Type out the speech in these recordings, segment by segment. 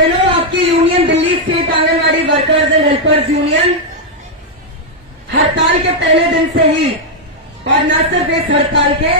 चलो, आपकी union Delhi state anganwadi workers and helpers union हड़ताल के पहले दिन से ही, और न सिर्फ इस हड़ताल के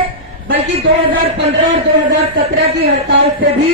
बल्कि 2015 और 2017 की हड़ताल से भी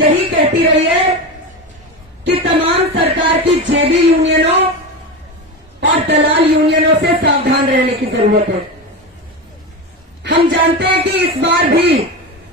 यही कहती रही है कि तमाम सरकार की जेबी यूनियनों और दलाल यूनियनों से सावधान रहने की जरूरत है। हम जानते हैं कि इस बार भी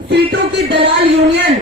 सीटों की दलाल यूनियन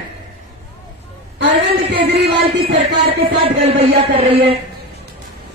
अरविंद केजरीवाल की सरकार के साथ गलबैया कर रही है।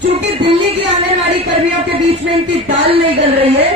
चूंकि दिल्ली की आंगनबाड़ी कर्मियों के बीच में इनकी दाल नहीं गल रही है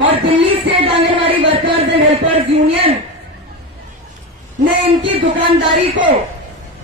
और Delhi state anganwadi workers and helpers union ने इनकी दुकानदारी को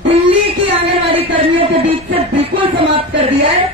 दिल्ली की आंगनबाड़ी कर्मियों के बीच से बिल्कुल समाप्त कर दिया है,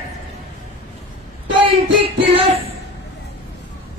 तो इनकी किलस,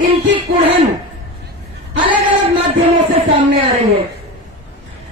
इनकी कुढ़न अलग अलग माध्यमों से सामने आ रही है।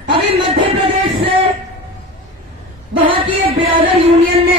अभी मध्य प्रदेश से वहां की एक बिरादर यूनियन ने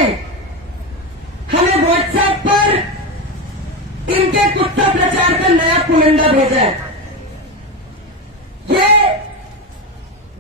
हमें व्हाट्सएप पर इनके कुत्ता प्रचार का नया पुलिंदा भेजा है। ये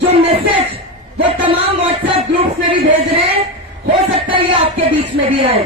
जो मैसेज वो तमाम व्हाट्सएप ग्रुप्स में भी भेज रहे हैं, हो सकता है ये आपके बीच में भी आए।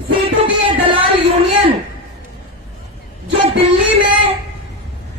सीटों की ये दलाल यूनियन जो दिल्ली में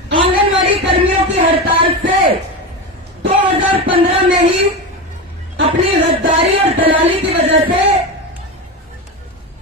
आंगनबाड़ी कर्मियों की हड़ताल से 2015 में ही अपनी गद्दारी और दलाली की वजह से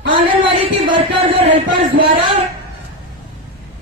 आंगनबाड़ी की वर्कर्स और हेल्पर्स द्वारा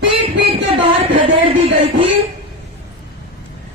पीट पीट के बाहर खदेड़ दी गई थी,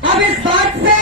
अब इस बात से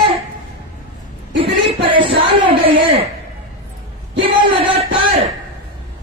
इतनी परेशान हो गई है कि वो लगातार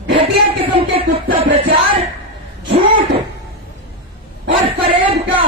घटिया किस्म के कुत्ता प्रचार, झूठ और फरेब का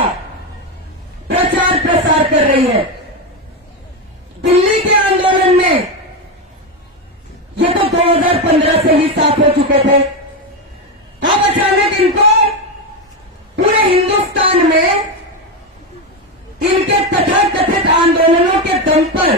प्रचार प्रसार कर रही है। दिल्ली के आंदोलन में ये तो 2015 से ही साफ हो चुके थे। अब अचानक इनको पूरे हिंदुस्तान में इनके तथाकथित आंदोलनों के दम पर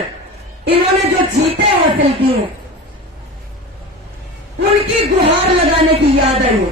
इन्होंने जो जीतें हासिल की हैं, उनकी गुहार लगाने की याद आई है।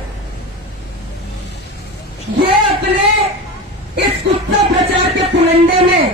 ये अपने इस कुत्ता प्रचार के पुलिंदे में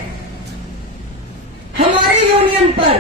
हमारी यूनियन पर,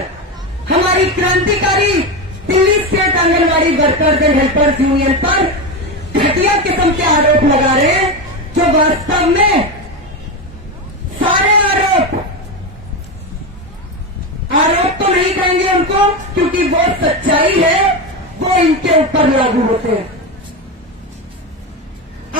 हमारी क्रांतिकारी Delhi state anganwadi workers and helpers union पर घटिया किस्म के आरोप लगा रहे हैं, जो वास्तव में सारे आरोप तो नहीं कहेंगे उनको, क्योंकि वो सच्चाई है, वो इनके ऊपर लागू होते हैं।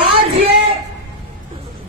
आज ये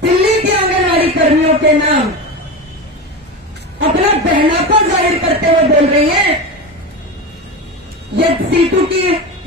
दिल्ली के आंगनबाड़ी कर्मियों के नाम अपना बहनापा जाहिर करते हुए बोल रही है, ये सीटू की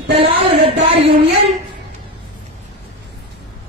दलाल गद्दार यूनियन,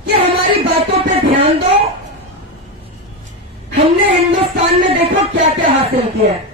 कि हमारी बातों पे ध्यान दो, हमने हिंदुस्तान में देखो क्या क्या हासिल किया है।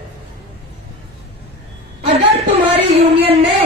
अगर तुम्हारी यूनियन ने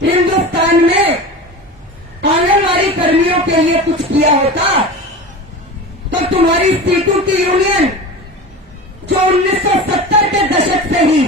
हिंदुस्तान में आंगनबाड़ी कर्मियों के लिए कुछ किया होता, तो तुम्हारी सीटू की यूनियन जो 1970 के दशक से ही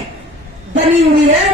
बनी हुई है,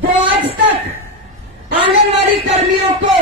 वो आज तक आंगनबाड़ी कर्मियों को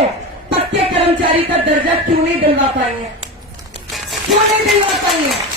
पक्के कर्मचारी का दर्जा क्यों नहीं दिलवा पाई है? क्यों नहीं दिलवा पाई है?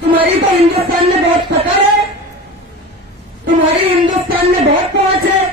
तुम्हारी तो हिंदुस्तान में बहुत पकड़ है, तुम्हारी हिंदुस्तान में बहुत पहुंच है,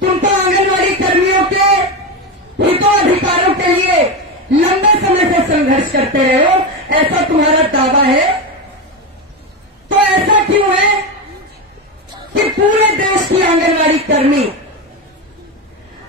तुम तो आंगनबाड़ी कर्मियों के हितों अधिकारों के लिए लंबे समय से संघर्ष करते रहे हो, ऐसा तुम्हारा दावा है। तो ऐसा क्यों है कि पूरे देश की आंगनबाड़ी कर्मी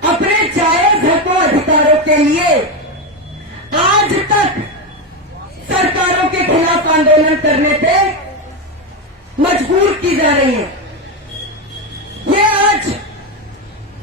अपने जायज हकों अधिकारों के लिए आज तक सरकारों के खिलाफ आंदोलन करने पे मजबूर की जा रही है? ये आज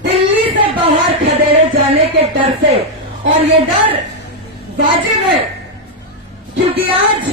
दिल्ली से बाहर खदेड़े जाने के डर से, और ये डर वाजिब है क्योंकि आज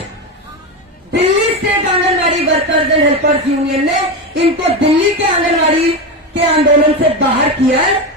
Delhi state anganwadi workers and helpers union ने इनको दिल्ली के आंगनबाड़ी के आंदोलन से बाहर किया है।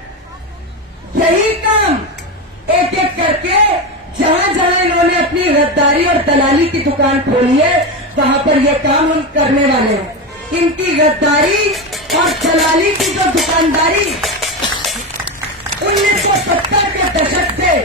यही काम एक एक करके जहां जहां इन्होंने अपनी गद्दारी और दलाली की दुकान खोली है, वहां पर यह काम हम करने वाले हैं। इनकी गद्दारी और दलाली की जो दुकानदारी 1970 के दशक से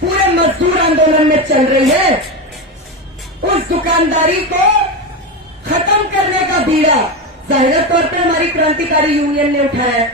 पूरे मजदूर आंदोलन में चल रही है, उस दुकानदारी को खत्म करने का बीड़ा जाहिर तौर पर हमारी क्रांतिकारी यूनियन ने उठाया है।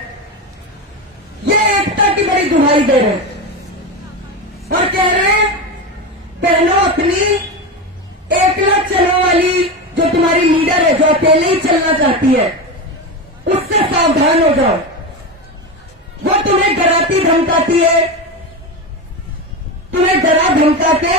ये एकता की बड़ी दुहाई दे रहे हैं और कह रहे हैं बहनों, अपनी एकला चलो वाली जो तुम्हारी लीडर है, जो अकेले ही चलना चाहती है, उससे सावधान हो जाओ। वो तुम्हें डराती धमकाती है, तुम्हें डरा धमका के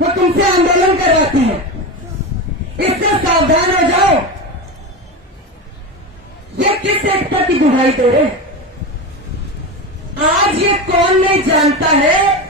वो तुमसे आंदोलन करवाती है, इससे सावधान हो जाओ। ये किस एकता की दुहाई दे रहे? आज ये कौन नहीं जानता है,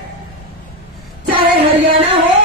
चाहे हरियाणा हो,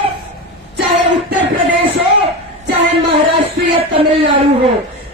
चाहे उत्तर प्रदेश हो, चाहे महाराष्ट्र या तमिलनाडु हो,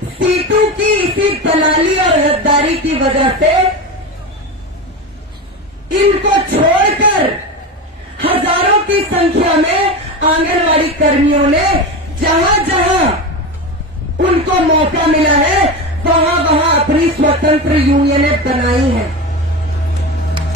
सीटों की इसी दलाली और गद्दारी की वजह से इनको छोड़कर हजारों की संख्या में आंगनवाड़ी कर्मियों ने जहां जहां उनको मौका मिला है वहां वहां अपनी स्वतंत्र यूनियनें बनाई हैं।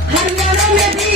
हरियाणा में भी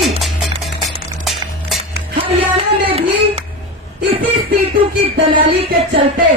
इसी सीटों की दलाली के चलते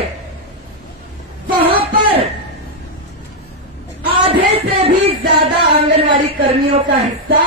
वहां पर आधे से भी ज्यादा आंगनवाड़ी कर्मियों का हिस्सा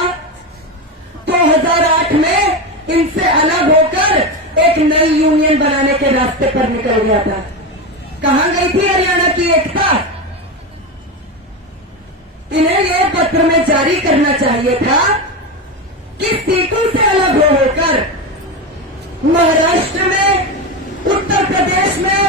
2008 में इनसे अलग होकर एक नई यूनियन बनाने के रास्ते पर निकल गया था। कहां गई थी हरियाणा की एकता? इन्हें यह पत्र में जारी करना चाहिए था कि सीटों से अलग होकर महाराष्ट्र में, उत्तर प्रदेश में,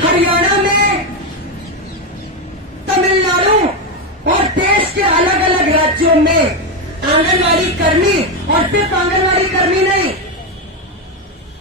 हरियाणा में, तमिलनाडु और देश के अलग अलग राज्यों में आंगनवाड़ी कर्मी, और सिर्फ आंगनवाड़ी कर्मी नहीं,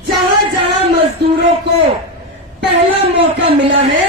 जहां जहां मजदूरों को पहला मौका मिला है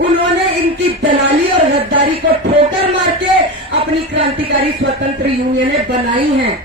उन्होंने इनकी दलाली और गद्दारी को ठोकर मार के अपनी क्रांतिकारी स्वतंत्र यूनियनें बनाई हैं।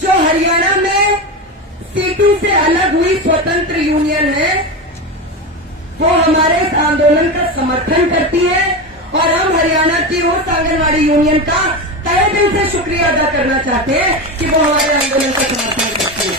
जो हरियाणा में सीटों से अलग हुई स्वतंत्र यूनियन है वो हमारे इस आंदोलन का समर्थन करती है और हम हरियाणा की उस आंगनवाड़ी यूनियन का तहे दिल से शुक्रिया अदा करना चाहते हैं कि वो हमारे आंदोलन का समर्थन करती है।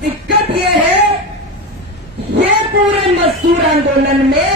दिक्कत यह है, ये पूरे मजदूर आंदोलन में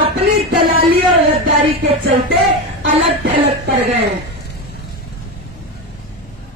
अपनी दलाली और गद्दारी के चलते अलग थलग पड़ गए हैं।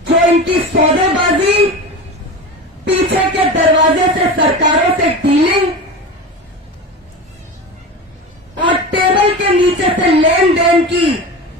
जो इनकी सौदेबाजी, पीछे के दरवाजे से सरकारों से डीलिंग और टेबल के नीचे से लेन देन की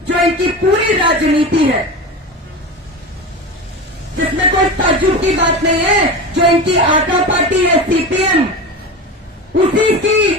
जो इनकी पूरी राजनीति है, जिसमें कोई ताज्जुब की बात नहीं है, जो इनकी आका पार्टी है सीपीएम, उसी की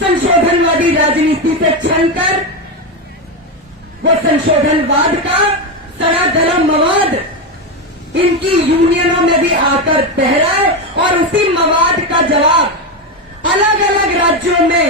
संशोधनवादी राजनीति से छनकर वो संशोधनवाद का सड़ा गला मवाद इनकी यूनियनों में भी आकर बह रहा है और उसी मवाद का जवाब अलग अलग राज्यों में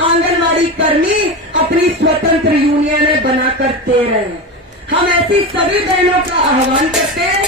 आंगनवाड़ी कर्मी अपनी स्वतंत्र यूनियनें बनाकर दे रहे हैं। हम ऐसी सभी बहनों का आह्वान करते हैं,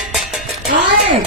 आए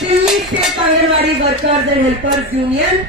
Delhi state anganwadi workers and helpers union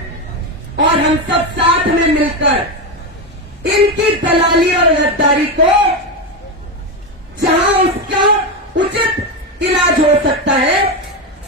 और हम सब साथ में मिलकर इनकी दलाली और गद्दारी को जहां उसका उचित इलाज हो सकता है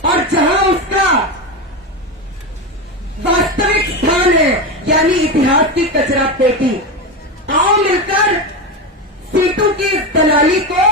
और जहां उसका वास्तविक स्थान है, यानी इतिहास की कचरा पेटी, आओ मिलकर सीटों की इस दलाली को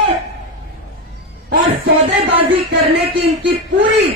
और सौदेबाजी करने की इनकी पूरी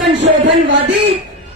संशोधनवादी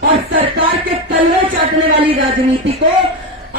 और सरकार के तलवे चाटने वाली राजनीति को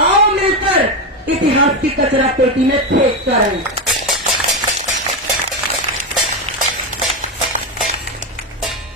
आओ मिलकर इतिहास की कचरा पेटी में फेंक करें।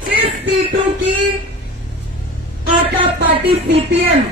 जिस सीटों की आका पार्टी सीपीएम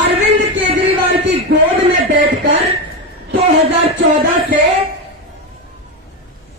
अरविंद केजरीवाल की गोद में बैठकर 2014 से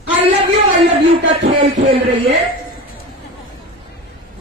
आई लव यू का खेल खेल रही है,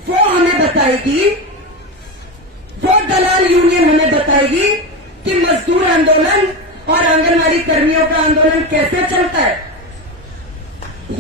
वो हमें बताएगी, वो दलाल यूनियन हमें बताएगी कि मजदूर आंदोलन और आंगनवाड़ी कर्मियों का आंदोलन कैसे चलता है।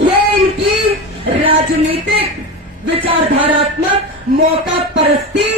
ये इनकी राजनीतिक विचारधारात्मक मौका परस्ती,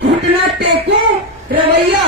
घुटना टेको रवैया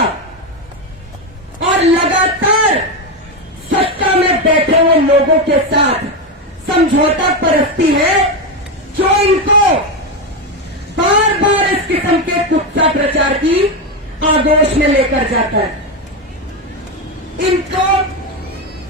और लगातार सत्ता में बैठे हुए लोगों के साथ समझौता परस्ती है जो इनको बार बार इस किस्म के कुत्सा प्रचार की आगोश में लेकर जाता है। इनको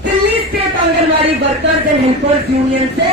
Delhi state anganwadi workers and helpers union से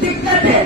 दिक्कत है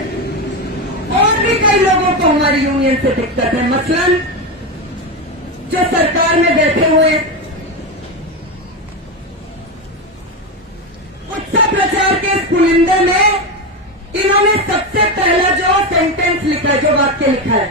और भी कई लोगों को हमारी यूनियन से दिक्कत है। मसलन जो सरकार में बैठे हुए कुत्सा प्रचार के इस पुलिंदे में इन्होंने सबसे पहला जो सेंटेंस लिखा है, जो वाक्य लिखा है,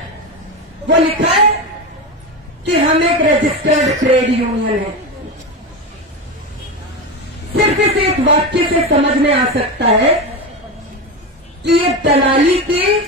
वो लिखा है कि हम एक रजिस्टर्ड ट्रेड यूनियन है। सिर्फ इस एक वाक्य से समझ में आ सकता है कि ये दलाली के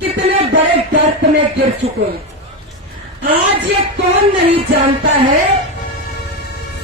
कितने बड़े गर्त में गिर चुके हैं। आज ये कौन नहीं जानता है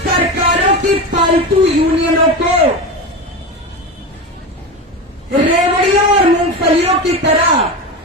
सरकारों की पालतू यूनियनों को रेवड़ियों और मूंगफलियों की तरह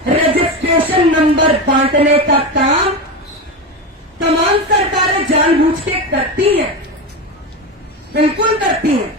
रजिस्ट्रेशन नंबर बांटने का काम तमाम सरकारें जानबूझ के करती हैं, बिल्कुल करती हैं,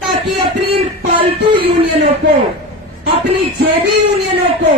ताकि अपनी इन पालतू यूनियनों को, अपनी जेबी यूनियनों को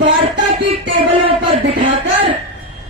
वार्ता की टेबलों पर बिठाकर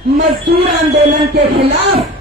मजदूर आंदोलन के खिलाफ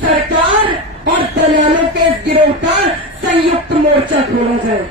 सरकार और दलालों के इस गिरोह का संयुक्त मोर्चा खोला जाए।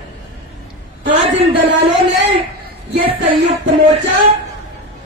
आज इन दलालों ने यह संयुक्त मोर्चा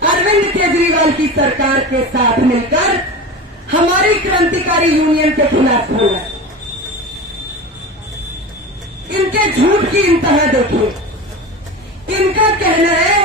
अरविंद केजरीवाल की सरकार के साथ मिलकर हमारी क्रांतिकारी यूनियन के खिलाफ खोला। इनके झूठ की इंतहा देखिए। इनका कहना है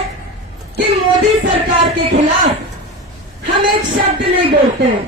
कि मोदी सरकार के खिलाफ हम एक शब्द नहीं बोलते हैं।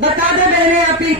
बता दो बहने आप ही,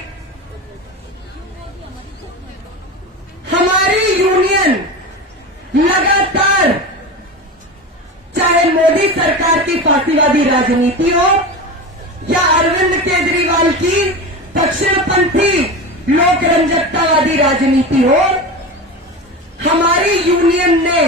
हमारी यूनियन लगातार, चाहे मोदी सरकार की फांसीवादी राजनीति हो या अरविंद केजरीवाल की दक्षिणपंथी लोकरंजकतावादी राजनीति हो, हमारी यूनियन ने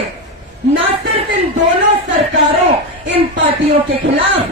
न सिर्फ इन दोनों सरकारों, इन पार्टियों के खिलाफ,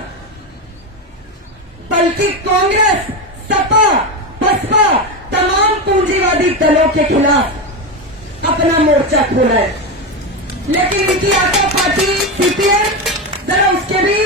बल्कि कांग्रेस, सपा, बसपा, तमाम पूंजीवादी दलों के खिलाफ अपना मोर्चा खोला है। लेकिन इनकी आका पार्टी सीपीएम, जरा उसके भी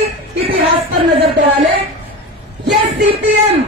इतिहास पर नजर दौड़ा ले। यह सीपीएम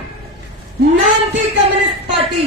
नाम की कम्युनिस्ट पार्टी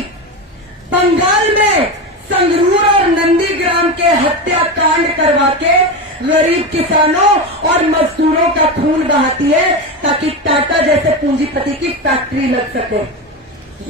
बंगाल में संगरूर और नंदीग्राम के हत्याकांड करवा के गरीब किसानों और मजदूरों का खून बहाती है ताकि टाटा जैसे पूंजीपति की फैक्ट्री लग सके।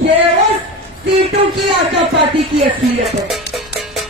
ये उस सीटों की आका पार्टी की असलियत है।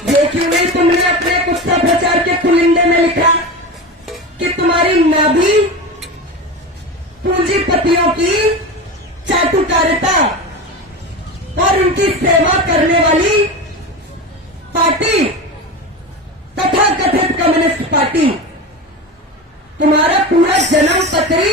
ये क्यों नहीं तुमने अपने कुत्ता प्रचार के पुलिंदे में लिखा कि तुम्हारी नाभि पूंजीपतियों की चाटुकारिता और उनकी सेवा करने वाली पार्टी तथा कथित कम्युनिस्ट पार्टी, तुम्हारा पूरा जन्म पत्री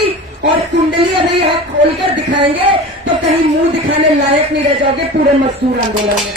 और कुंडली अभी यहां खोलकर दिखाएंगे तो कहीं मुंह दिखाने लायक नहीं रह जाओगे। पूरे मजदूर आंदोलन में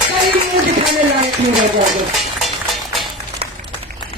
कहीं मुंह दिखाने लायक नहीं रह जाओगे।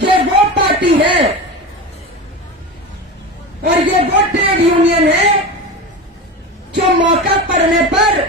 ये वो पार्टी है और ये वो ट्रेड यूनियन है जो मौका पड़ने पर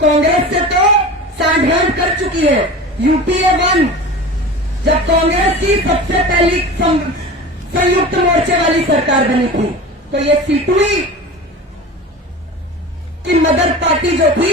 कांग्रेस से तो सांठगांठ कर चुकी है। यूपीए 1 जब कांग्रेस की सबसे पहली संयुक्त मोर्चे वाली सरकार बनी थी तो ये सीटुई की मदर पार्टी जो थी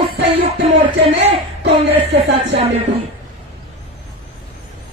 उस संयुक्त मोर्चे में कांग्रेस के साथ शामिल थी।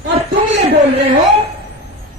और तुम ये बोल रहे हो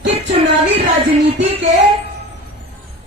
कि चुनावी राजनीति के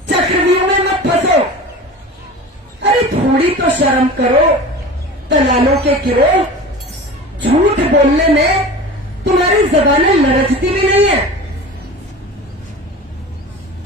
चक्रव्यूह में मत फंसो। अरे थोड़ी तो शर्म करो। दलालों के गिरोह, झूठ बोलने में तुम्हारी जबानें लरजती भी नहीं है।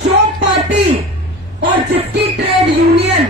जो पार्टी और जिसकी ट्रेड यूनियन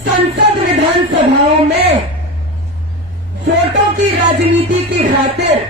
संसद विधानसभाओं में वोटों की राजनीति की खातिर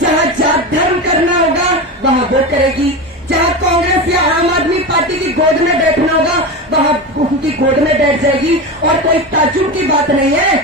जहां जात धर्म करना होगा वहां वो करेगी, जहां कांग्रेस या आम आदमी पार्टी की गोद में बैठना होगा वहां उनकी गोद में बैठ जाएगी। और कोई ताज्जुब की बात नहीं है।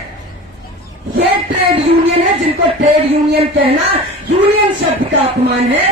ये ट्रेड यूनियन है जिनको ट्रेड यूनियन कहना यूनियन शब्द का अपमान है।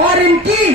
और इनकी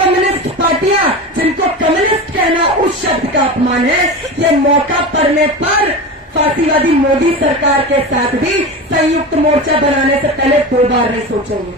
कम्युनिस्ट पार्टियां, जिनको कम्युनिस्ट कहना उस शब्द का अपमान है, ये मौका पड़ने पर फांसीवादी मोदी सरकार के साथ भी संयुक्त मोर्चा बनाने से पहले 2 बार नहीं सोचेंगे।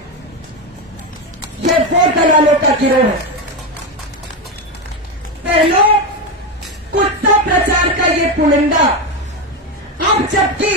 ये वो दलालों का गिरोह है। पहलो कुत्ता प्रचार का ये पुलिंदा, अब जबकि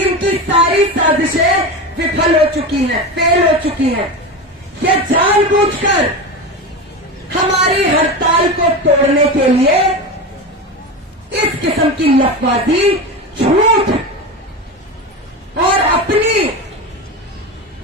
इनकी सारी साजिशें विफल हो चुकी हैं, फेल हो चुकी हैं, ये जानबूझकर हमारी हड़ताल को तोड़ने के लिए इस किस्म की लफबाजी, झूठ और अपनी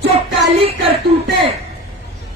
जो काली करतूतें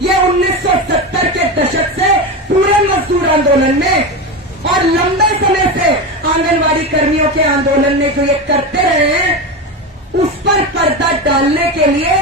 ये 1970 के दशक से पूरे मजदूर आंदोलन में और लंबे समय से आंगनवाड़ी कर्मियों के आंदोलन में जो ये करते रहे हैं, उस पर पर्दा डालने के लिए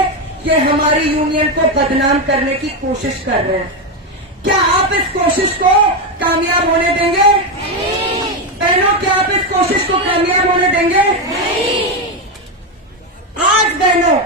ये हमारी यूनियन को बदनाम करने की कोशिश कर रहे हैं। क्या आप इस कोशिश को कामयाब होने देंगे? बहनों, क्या आप इस कोशिश को कामयाब होने देंगे? आज बहनों,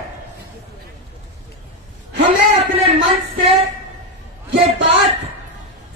हमें अपने मन से ये बात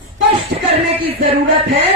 स्पष्ट करने की जरूरत है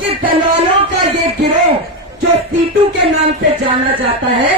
कि दलालों का ये गिरोह जो सीटू के नाम से जाना जाता है,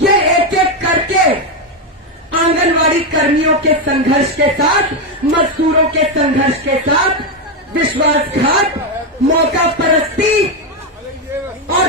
ये एक एक करके आंगनवाड़ी कर्मियों के संघर्ष के साथ, मजदूरों के संघर्ष के साथ विश्वासघात, मौका परस्ती और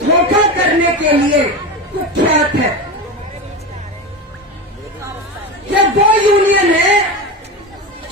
धोखा करने के लिए कुख्यात है। यह वो यूनियन है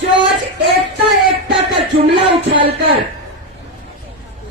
जो आज एकता का जुमला उछालकर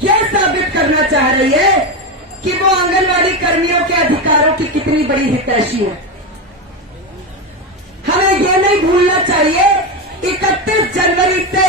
यह साबित करना चाह रही है कि वो आंगनवाड़ी कर्मियों के अधिकारों की कितनी बड़ी हितैषी है। हमें यह नहीं भूलना चाहिए, 31 जनवरी से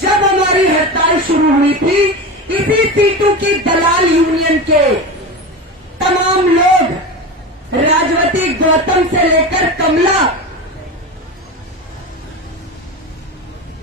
जब हमारी हड़ताल शुरू हुई थी, इसी सीटू की दलाल यूनियन के तमाम लोग, राजवती गौतम से लेकर कमला,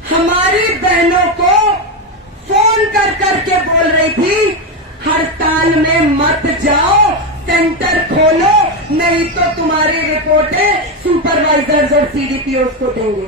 हमारी बहनों को फोन कर करके बोल रही थी, हड़ताल में मत जाओ, सेंटर खोलो, नहीं तो तुम्हारी रिपोर्टें सुपरवाइजर्स और सीडीपीओ को देंगे।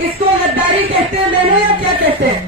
इसको गद्दारी कहते हैं बहनों, या क्या कहते हैं?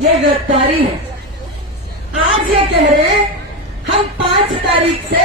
ये गद्दारी है। आज ये कह रहे हैं हम 5 तारीख से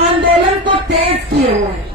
आंदोलन को तेज किए हुए हैं।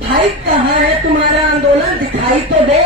भाई, कहां है तुम्हारा आंदोलन? दिखाई तो दे।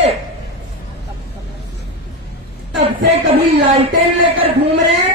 तब से कभी लालटेन लेकर घूम रहे हैं,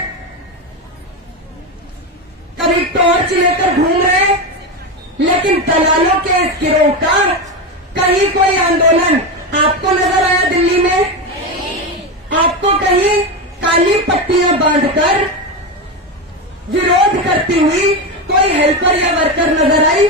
कभी टॉर्च लेकर घूम रहे हैं, लेकिन दलालों के इस गिरोह का कहीं कोई आंदोलन आपको नजर आया दिल्ली में? आपको कहीं काली पट्टियां बांधकर विरोध करती हुई कोई हेल्पर या वर्कर नजर आई?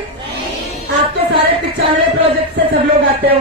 आप तो सारे 95 प्रोजेक्ट से सब लोग आते हो।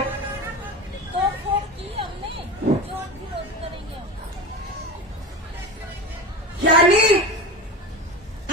यानी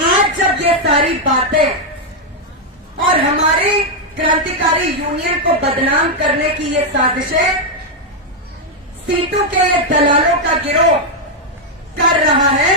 आज जब ये सारी बातें और हमारी क्रांतिकारी यूनियन को बदनाम करने की ये साजिशें सीटू के ये दलालों का गिरोह कर रहा है,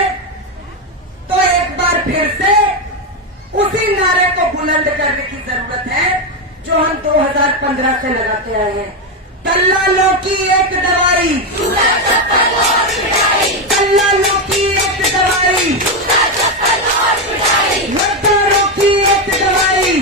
तो एक बार फिर से उसी नारे को बुलंद करने की जरूरत है जो हम 2015 से लगाते आए हैं। दलालों की एक दवाई, दलालों की एक दवाई, गद्दारों की एक दवाई,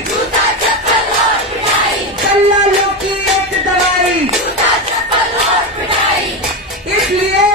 दलालों की एक दवाई। इसलिए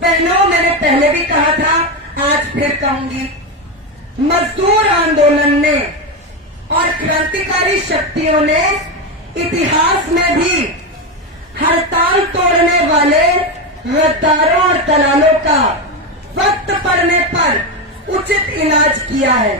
बहनों, मैंने पहले भी कहा था, आज फिर कहूंगी, मजदूर आंदोलन ने और क्रांतिकारी शक्तियों ने इतिहास में भी हड़ताल तोड़ने वाले गद्दारों और दलालों का वक्त पड़ने पर उचित इलाज किया है।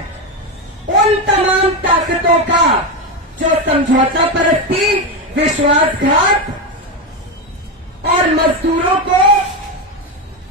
उन तमाम ताकतों का जो समझौता परस्ती, विश्वासघात और मजदूरों को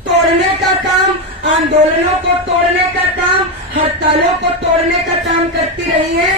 तोड़ने का काम, आंदोलनों को तोड़ने का काम, हड़तालों को तोड़ने का काम करती रही है।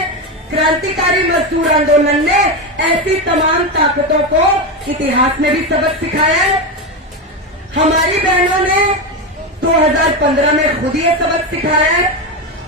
क्रांतिकारी मजदूर आंदोलन ने ऐसी तमाम ताकतों को इतिहास में भी सबक सिखाया है। हमारी बहनों ने 2015 में खुद ये सबक सिखाया है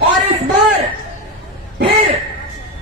और इस बार फिर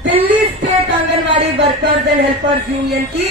Delhi state anganwadi workers and helpers union की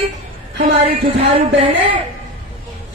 हमारी जुझारू बहनें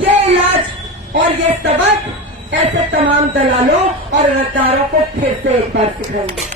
ये इलाज और ये सबक ऐसे तमाम दलालों और गद्दारों को फिर से एक बार सिखाएंगे।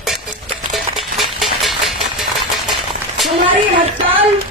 हमारी हड़ताल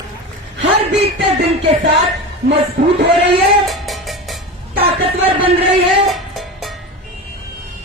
हर बीतते दिन के साथ मजबूत हो रही है, ताकतवर बन रही है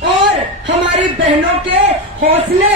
और हमारी बहनों के हौसले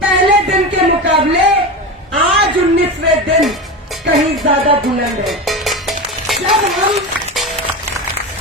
पहले दिन के मुकाबले आज 19वें दिन कहीं ज्यादा बुलंद है। जब हम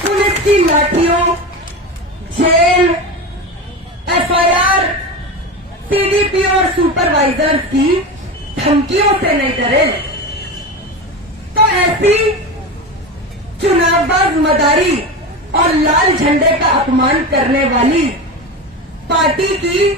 पुलिस की लाठियों, जेल, एफआईआर, सीडीपी और सुपरवाइजर की धमकियों से नहीं डरे, तो ऐसी चुनावबाज मदारी और लाल झंडे का अपमान करने वाली पार्टी की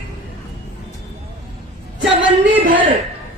चवन्नी भर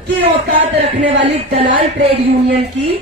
की औकात रखने वाली दलाल ट्रेड यूनियन की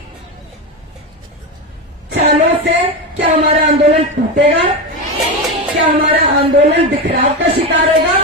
चालों से क्या हमारा आंदोलन टूटेगा? क्या हमारा आंदोलन बिखराव का शिकार होगा?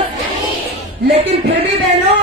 लेकिन फिर भी बहनों,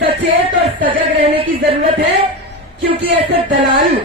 सचेत और सजग रहने की जरूरत है, क्योंकि ऐसे दलाल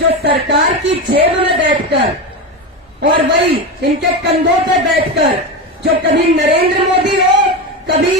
जो सरकार की जेब में बैठकर और वही इनके कंधों पर बैठकर जो कभी नरेंद्र मोदी हो, कभी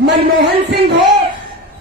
मनमोहन सिंह हो,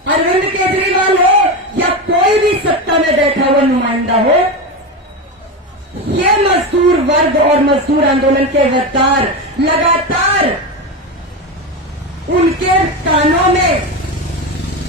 अरविंद केजरीवाल हो या कोई भी सत्ता में बैठा हुआ नुमाइंदा हो, ये मजदूर वर्ग और मजदूर आंदोलन के गद्दार लगातार उनके कानों में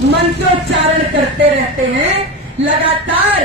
मंत्रोच्चारण करते रहते हैं, लगातार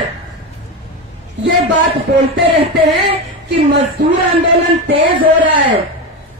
ये बात बोलते रहते हैं कि मजदूर आंदोलन तेज हो रहा है,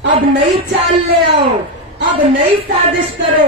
अब नई चाल ले आओ, अब नई साजिश करो।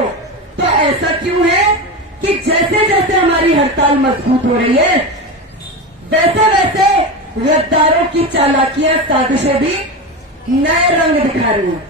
तो ऐसा क्यों है कि जैसे जैसे हमारी हड़ताल मजबूत हो रही है, वैसे वैसे गद्दारों की चालाकियां, साजिशें भी नए रंग दिखा रही हैं,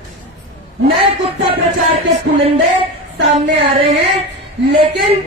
नए कुत्ता प्रचार के पुलिंदे सामने आ रहे हैं। लेकिन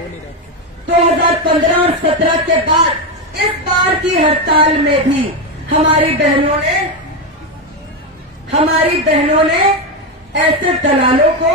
2015 और 17 के बाद इस बार की हड़ताल में भी हमारी बहनों ने ऐसे दलालों को,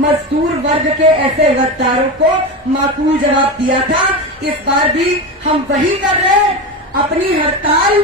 मजदूर वर्ग के ऐसे गद्दारों को माकूल जवाब दिया था। इस बार भी हम वही कर रहे हैं। अपनी हड़ताल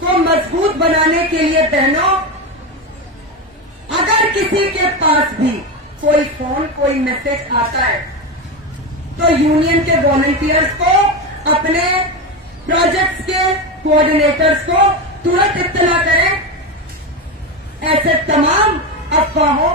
को मजबूत बनाने के लिए बहनों, अगर किसी के पास भी कोई फोन, कोई मैसेज आता है, तो यूनियन के वॉलंटियर्स को, अपने प्रोजेक्ट्स के कोऑर्डिनेटर्स को तुरंत इत्तला करें। ऐसे तमाम अफवाहों,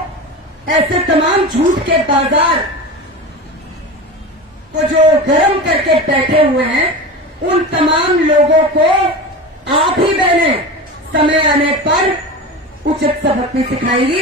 ऐसे तमाम झूठ के बाजार को जो गर्म करके बैठे हुए हैं, उन तमाम लोगों को आप ही बहनें समय आने पर उचित सबक भी सिखाएंगी।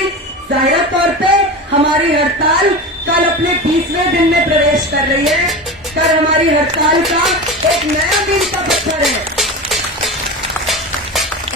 जाहिर तौर पे हमारी हड़ताल कल अपने 20वें दिन में प्रवेश कर रही है। कल हमारी हड़ताल का एक नया मील का पत्थर है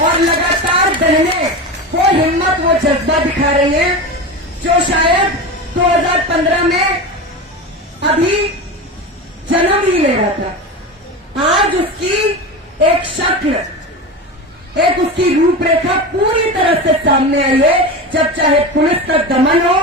और लगातार बहनें वो हिम्मत, वो जज्बा दिखा रही है जो शायद 2015 में अभी जन्म ही ले रहा था। आज उसकी एक शक्ल, एक उसकी रूपरेखा पूरी तरह से सामने आई है। जब चाहे पुलिस का दमन हो,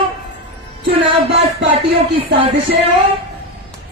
चुनावबाज पार्टियों की साजिशें हो,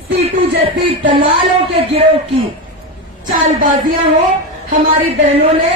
सीटू जैसी दलालों के गिरोह की चालबाजियां हो, हमारी बहनों ने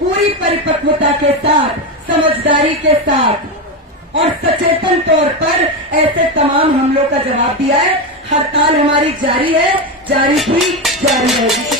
पूरी परिपक्वता के साथ, समझदारी के साथ और सचेतन तौर पर ऐसे तमाम हमलों का जवाब दिया है। हड़ताल हमारी जारी है, जारी थी, जारी रहेगी।